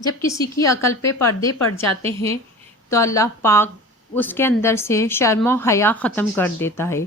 جب کسی کی عقل پہ پردے پڑ جاتے ہیں تو اللہ پاک اس کے اندر سے شرم و حیا ختم کر دیتا ہے،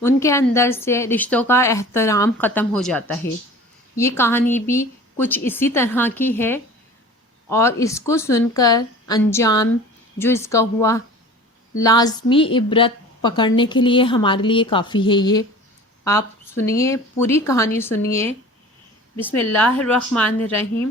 ان کے اندر سے رشتوں کا احترام ختم ہو جاتا ہے۔ یہ کہانی بھی کچھ اسی طرح کی ہے، اور اس کو سن کر انجام جو اس کا ہوا لازمی عبرت پکڑنے کے لیے ہمارے لیے کافی ہے۔ یہ آپ سنیے، پوری کہانی سنیے۔ بسم اللہ الرحمن الرحیم۔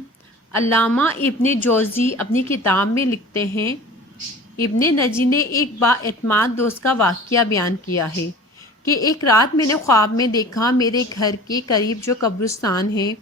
علامہ ابن جوزی اپنی کتاب میں لکھتے ہیں، ابن نجی نے ایک با اعتماد دوست کا واقعہ بیان کیا ہے کہ ایک رات میں نے خواب میں دیکھا میرے گھر کے قریب جو قبرستان ہے،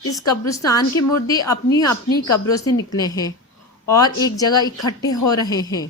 اس قبرستان کے مردے اپنی اپنی قبروں سے نکلے ہیں اور ایک جگہ اکٹھے ہو رہے ہیں،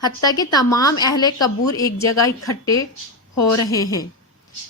حتیٰ کہ تمام اہل قبور ایک جگہ اکٹھے ہو رہے ہیں۔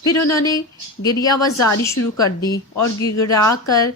پھر انہوں نے گریہ و زاری شروع کر دی اور گڑ گڑا کر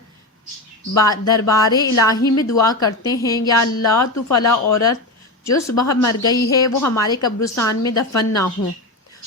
دربار الہی میں دعا کرتے ہیں، یا اللہ تو فلاں عورت جو صبح مر گئی ہے وہ ہمارے قبرستان میں دفن نہ ہو،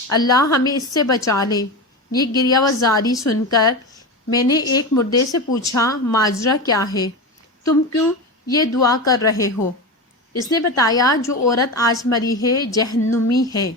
اللہ ہمیں اس سے بچا لے۔ یہ گریہ و زاری سن کر میں نے ایک مردے سے پوچھا، ماجرا کیا ہے؟ تم کیوں یہ دعا کر رہے ہو؟ اس نے بتایا، جو عورت آج مری ہے جہنمی ہے،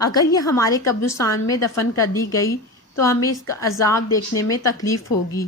اگر یہ ہمارے قبرستان میں دفن کر دی گئی تو ہمیں اس کا عذاب دیکھنے میں تکلیف ہوگی،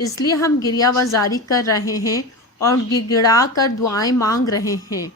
اس لیے ہم گریہ و زاری کر رہے ہیں اور گڑ گڑا کر دعائیں مانگ رہے ہیں۔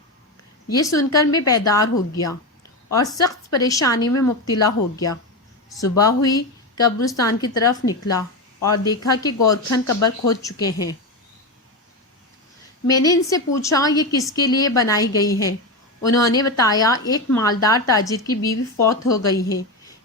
یہ سن کر میں بیدار ہو گیا اور سخت پریشانی میں مبتلا ہو گیا۔ صبح ہوئی، قبرستان کی طرف نکلا اور دیکھا کہ گورکھن قبر کھود چکے ہیں۔ میں نے ان سے پوچھا، یہ کس کے لیے بنائی گئی ہے؟ انہوں نے بتایا، ایک مالدار تاجر کی بیوی فوت ہو گئی ہے،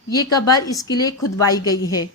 یہ قبر اس کے لیے کھدوائی گئی ہے۔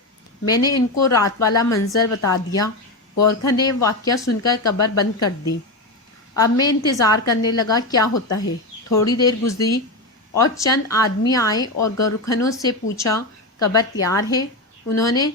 میں نے ان کو رات والا منظر بتا دیا۔ گورکھن نے واقعہ سن کر قبر بند کر دی۔ اب میں انتظار کرنے لگا کیا ہوتا ہے۔ تھوڑی دیر گزری اور چند آدمی آئے اور گورکھنوں سے پوچھا، قبر تیار ہے؟ انہوں نے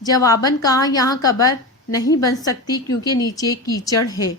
جواباً کہا، یہاں قبر نہیں بن سکتی کیونکہ نیچے کیچڑ ہے۔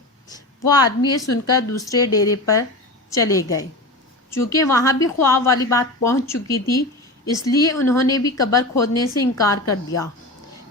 وہ آدمی یہ سن کر دوسرے ڈیرے پر چلے گئے۔ چونکہ وہاں بھی خواب والی بات پہنچ چکی تھی، اس لیے انہوں نے بھی قبر کھودنے سے انکار کر دیا۔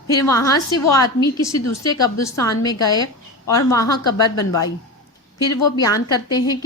پھر وہاں سے وہ آدمی کسی دوسرے قبرستان میں گئے اور وہاں قبر بنوائی۔ پھر وہ بیان کرتے ہیں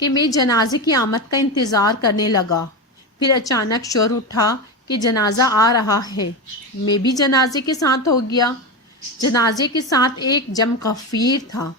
کہ میں جنازے کی آمد کا انتظار کرنے لگا، پھر اچانک شور اٹھا کہ جنازہ آ رہا ہے۔ میں بھی جنازے کے ساتھ ہو گیا۔ جنازے کے ساتھ ایک جم غفیر تھا۔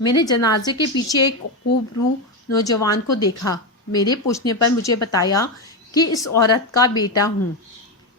میں نے جنازے کے پیچھے ایک خوب رو نوجوان کو دیکھا۔ میرے پوچھنے پر مجھے بتایا کہ اس عورت کا بیٹا ہوں۔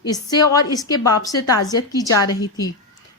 اس سے اور اس کے باپ سے تعزیت کی جا رہی تھی۔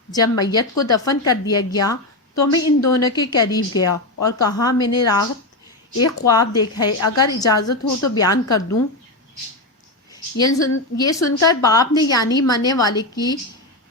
جب میت کو دفن کر دیا گیا تو میں ان دونوں کے قریب گیا اور کہا، میں نے رات ایک خواب دیکھا ہے، اگر اجازت ہو تو بیان کر دوں؟ یہ سن کر باپ نے یعنی مرنے والے کی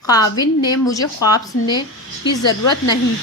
خاوند نے، مجھے خواب سننے کی ضرورت نہیں،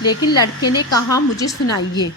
لیکن لڑکے نے کہا، مجھے سنائیے۔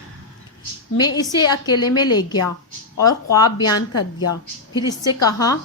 میں اسے اکیلے میں لے گیا اور خواب بیان کر دیا۔ پھر اس سے کہا،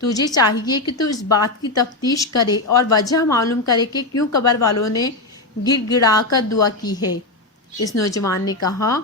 تجھے چاہیے کہ تو اس بات کی تفتیش کرے اور وجہ معلوم کرے کہ کیوں قبر والوں نے گڑ گڑا کر دعا کی ہے۔ اس نوجوان نے کہا،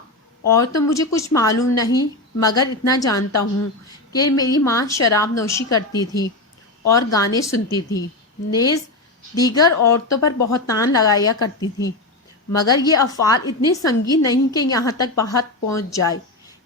اور تو مجھے کچھ معلوم نہیں، مگر اتنا جانتا ہوں کہ میری ماں شراب نوشی کرتی تھی اور گانے سنتی تھی، نیز دیگر عورتوں پر بہتان لگایا کرتی تھی، مگر یہ افعال اتنے سنگین نہیں کہ یہاں تک بات پہنچ جائے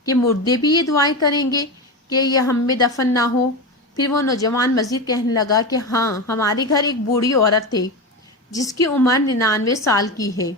کہ مردے بھی یہ دعائیں کریں گے کہ یہ ہم میں دفن نہ ہو۔ پھر وہ نوجوان مزید کہنے لگا کہ ہاں، ہمارے گھر ایک بوڑھی عورت ہے جس کی عمر 99 سال کی ہے،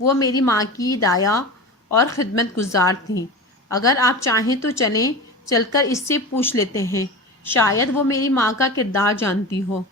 وہ میری ماں کی دایا اور خدمت گزار تھیں۔ اگر آپ چاہیں تو چلیں، چل کر اس سے پوچھ لیتے ہیں، شاید وہ میری ماں کا کردار جانتی ہو۔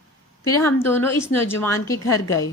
پھر ہم دونوں اس نوجوان کے گھر گئے۔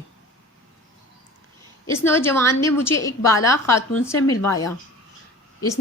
اس نوجوان نے مجھے ایک بالا خاتون سے ملوایا۔ اس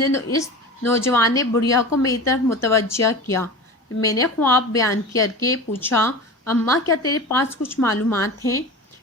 نوجوان نے بڑھیا کو میری طرف متوجہ کیا۔ میں نے خواب بیان کر کے پوچھا، اماں کیا تیرے پاس کچھ معلومات ہیں؟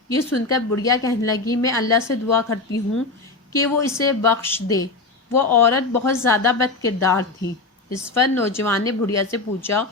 یہ سن کر بڑھیا کہنے لگی، میں اللہ سے دعا کرتی ہوں کہ وہ اسے بخش دے، وہ عورت بہت زیادہ بد کردار تھی۔ اس پر نوجوان نے بڑھیا سے پوچھا،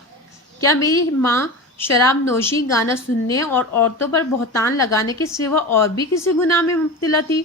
کیا میری ماں شراب نوشی، گانا سننے اور عورتوں پر بہتان لگانے کے سوا اور بھی کسی گناہ میں مبتلا تھی؟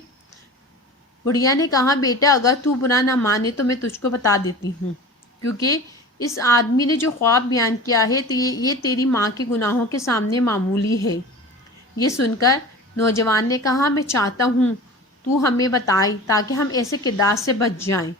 بڑھیا نے کہا، بیٹا اگر تو برا نہ مانے تو میں تجھ کو بتا دیتی ہوں، کیونکہ اس آدمی نے جو خواب بیان کیا ہے تو یہ تیری ماں کے گناہوں کے سامنے معمولی ہے۔ یہ سن کر نوجوان نے کہا میں چاہتا ہوں تو ہمیں بتائے تاکہ ہم ایسے کردار سے بچ جائیں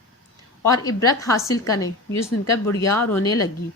اور عبرت حاصل کریں۔ یہ سن کر بڑھیا رونے لگی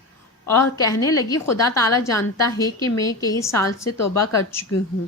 اور کہنے لگی خدا تعالیٰ جانتا ہے کہ میں کئی سال سے توبہ کر چکی ہوں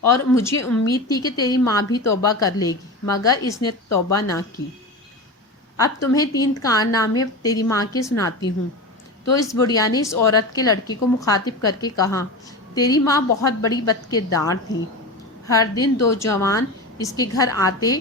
اور مجھے امید تھی کہ تیری ماں بھی توبہ کر لے گی، مگر اس نے توبہ نہ کی۔ اب تمہیں 3 کارنامے تیری ماں کے سناتی ہوں۔ تو اس بڑھیا نے اس عورت کے لڑکے کو مخاطب کر کے کہا، تیری ماں بہت بڑی بد کردار تھی۔ ہر دن 2 جوان اس کے گھر آتے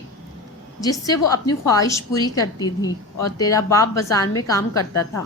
جس سے وہ اپنی خواہش پوری کرتی تھی، اور تیرا باپ بازار میں کام کرتا تھا۔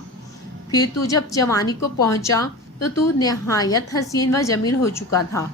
پھر تو جب جوانی کو پہنچا تو نہایت حسین و جمیل ہو چکا تھا۔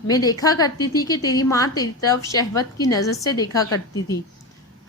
میں دیکھا کرتی تھی کہ تیری ماں تیری طرف شہوت کی نظر سے دیکھا کرتی تھی،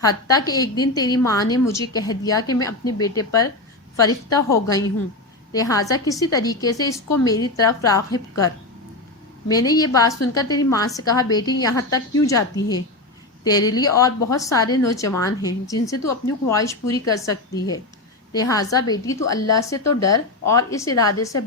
حتیٰ کہ ایک دن تیری ماں نے مجھے کہہ دیا کہ میں اپنے بیٹے پر فریفتہ ہو گئی ہوں، لہٰذا کسی طریقے سے اس کو میری طرف راغب کر۔ میں نے یہ بات سن کر تیری ماں سے کہا، بیٹی یہاں تک کیوں جاتی ہے؟ تیرے لیے اور بہت سارے نوجوان ہیں جن سے تو اپنی خواہش پوری کر سکتی ہے، لہٰذا بیٹی تو اللہ سے تو ڈر اور اس ارادے سے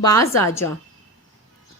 باز آ جا۔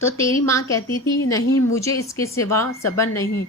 تو تیری ماں کہتی تھی، نہیں مجھے اس کے سوا صبر نہیں۔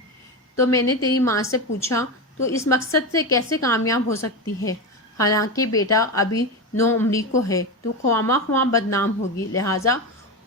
تو میں نے تیری ماں سے پوچھا، تو اس مقصد سے کیسے کامیاب ہو سکتی ہے؟ حالانکہ بیٹا ابھی 9 عمری کو ہے، تو خواہ بدنام ہوگی، لہٰذا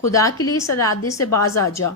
خدا کے لیے اس ارادے سے باز آ جا۔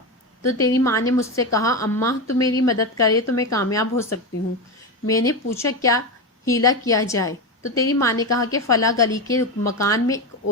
تو تیری ماں نے مجھ سے کہا، اماں تو میری مدد کرے تو میں کامیاب ہو سکتی ہوں۔ میں نے پوچھا کیا ہیلہ کیا جائے؟ تو تیری ماں نے کہا کہ فلاں گلی کے مکان میں ایک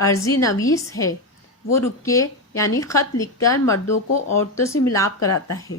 عرضی نویس ہے، وہ رکے یعنی خط لکھ کر مردوں کو عورتوں سے ملاپ کراتا ہے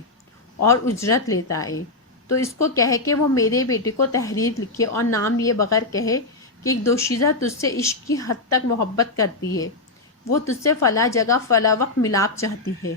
اور اجرت لیتا ہے، تو اس کو کہے کہ وہ میرے بیٹے کو تحریر لکھے اور نام لیے بغیر کہے کہ ایک دوشیزہ تجھ سے عشق کی حد تک محبت کرتی ہے، وہ تجھ سے فلاں جگہ فلاں وقت ملاپ چاہتی ہے۔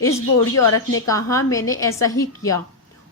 اس بوڑھی عورت نے کہا، میں نے ایسا ہی کیا،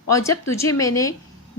اور جب تجھے میں نے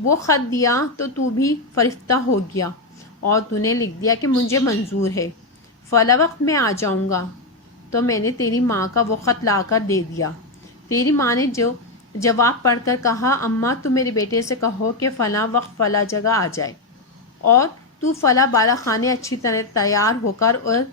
وہ خط دیا تو بھی فریفتہ ہو گیا اور تو نے لکھ دیا کہ مجھے منظور ہے، فلاں وقت میں آ جاؤں گا۔ تو میں نے تیری ماں کا وہ خط لا کر دے دیا۔ تیری ماں نے جو جواب پڑھ کر کہا، اماں تو میرے بیٹے سے کہو کہ فلاں وقت فلاں جگہ آ جائے، اور تو فلاں بالا خانے اچھی طرح تیار ہو کر اور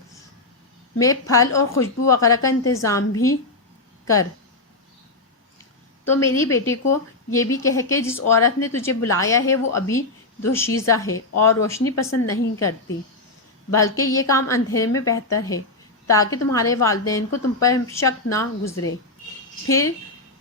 میں پھل اور خوشبو وغیرہ کا انتظام بھی کر۔ تو میری بیٹے کو یہ بھی کہہ کہ جس عورت نے تجھے بلایا ہے وہ ابھی دوشیزہ ہے اور روشنی پسند نہیں کرتی، بلکہ یہ کام اندھیرے میں بہتر ہے، تاکہ تمہارے والدین کو تم پر شک نہ گزرے۔ پھر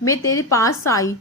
میں تیرے پاس آئی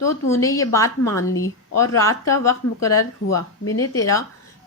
تو نے یہ بات مان لی اور رات کا وقت مقرر ہوا۔ میں نے تیرا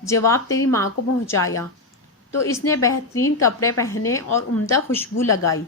جواب تیری ماں کو پہنچایا تو اس نے بہترین کپڑے پہنے اور عمدہ خوشبو لگائی،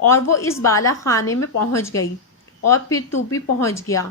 اور وہ اس بالا خانے میں پہنچ گئی، اور پھر تو بھی پہنچ گیا،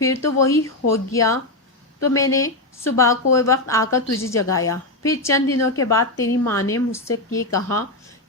پھر تو وہی ہو گیا۔ تو میں نے صبح کو وقت آ کر تجھے جگایا۔ پھر چند دنوں کے بعد تیری ماں نے مجھ سے یہ کہا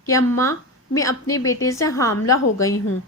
کہ اماں میں اپنے بیٹے سے حاملہ ہو گئی ہوں،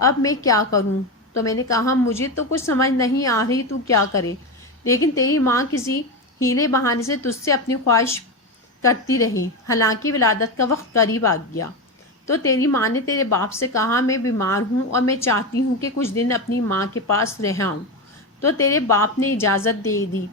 اب میں کیا کروں؟ تو میں نے کہا، مجھے تو کچھ سمجھ نہیں آ رہی تو کیا کرے، لیکن تیری ماں کسی ہیلے بہانے سے تجھ سے اپنی خواہش کرتی رہی، حالانکہ ولادت کا وقت قریب آ گیا۔ تو تیری ماں نے تیرے باپ سے کہا، میں بیمار ہوں اور میں چاہتی ہوں کہ کچھ دن اپنی ماں کے پاس رہ آؤں۔ تو تیرے باپ نے اجازت دے دی۔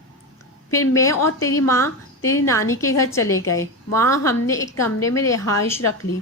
پھر میں اور تیری ماں تیری نانی کے گھر چلے گئے، وہاں ہم نے ایک کمرے میں رہائش رکھ لی،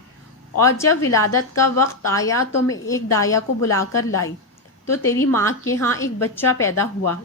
اور جب ولادت کا وقت آیا تو میں ایک دایا کو بلا کر لائی۔ تو تیری ماں کے ہاں ایک بچہ پیدا ہوا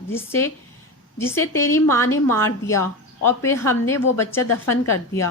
جسے تیری ماں نے مار دیا، اور پھر ہم نے وہ بچہ دفن کر دیا۔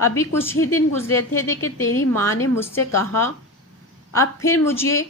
ابھی کچھ ہی دن گزرے تھے کہ تیری ماں نے مجھ سے کہا، اب پھر مجھے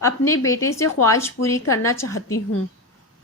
اپنے بیٹے سے خواہش پوری کرنا چاہتی ہوں۔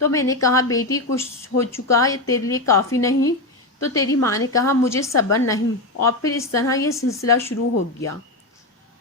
تو میں نے کہا، بیٹی کچھ ہو چکا یہ تیرے لیے کافی نہیں؟ تو تیری ماں نے کہا، مجھے صبر نہیں، اور پھر اس طرح یہ سلسلہ شروع ہو گیا۔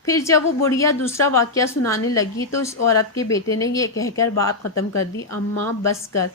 پھر جب وہ بڑھیا دوسرا واقعہ سنانے لگی تو اس عورت کے بیٹے نے یہ کہہ کر بات ختم کر دی، اماں بس کر،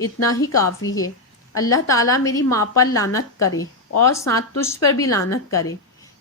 اتنا ہی کافی ہے، اللہ تعالیٰ میری ماں پر لعنت کرے اور ساتھ تجھ پر بھی لعنت کرے۔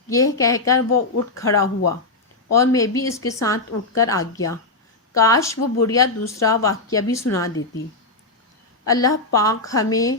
یہ کہہ کر وہ اٹھ کھڑا ہوا اور میں بھی اس کے ساتھ اٹھ کر آ گیا۔ کاش وہ بڑھیا دوسرا واقعہ بھی سنا دیتی۔ اللہ پاک ہمیں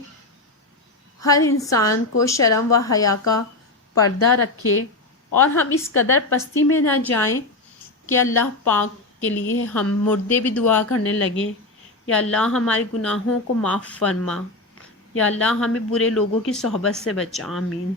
ہر انسان کو شرم و حیا کا پردہ رکھے اور ہم اس قدر پستی میں نہ جائیں کہ اللہ پاک کے لیے ہم مردے بھی دعا کرنے لگیں، یا اللہ ہمارے گناہوں کو معاف فرما، یا اللہ ہمیں برے لوگوں کی صحبت سے بچا، آمین۔